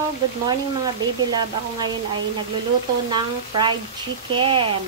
Good morning mga baby love. Ako ngayon ay nagluluto ng fried chicken.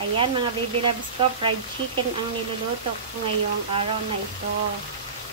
Ayan mga baby loves ko, fried chicken ang niluluto ko ngayong araw na ito.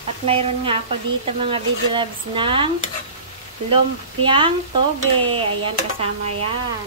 At mayroon nga ako dito mga baby loves ng lumpiang toge. Ayan, kasama yan.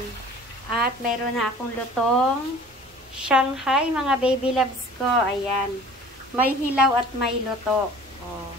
At mayroon na akong lutong Shanghai mga baby loves ko. Ayan, may hilaw at may luto. Oh,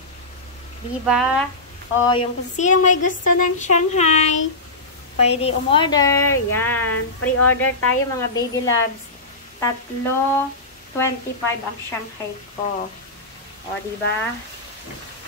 diba? O, yung kung sino may gusto ng Shanghai, pwede umorder. Yan. Pre-order tayo mga baby loves. 3.25 ang Shanghai ko. O, diba?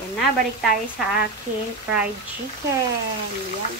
Yan na. Balik tayo sa aking fried chicken. Yan.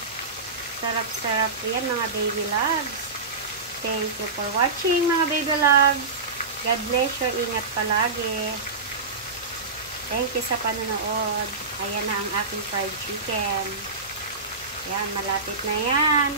Sarap-sarap yan mga baby loves. Thank you for watching mga baby loves. God bless you. Ingat palagi. Thank you sa panonood. Ayan na ang aking fried chicken. Yan, malapit na yan.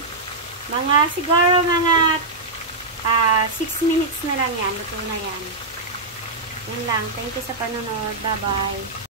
Siguro mga 6 minutes na lang yan. Luto na yan. Yan lang. Thank you sa panonood. Bye-bye.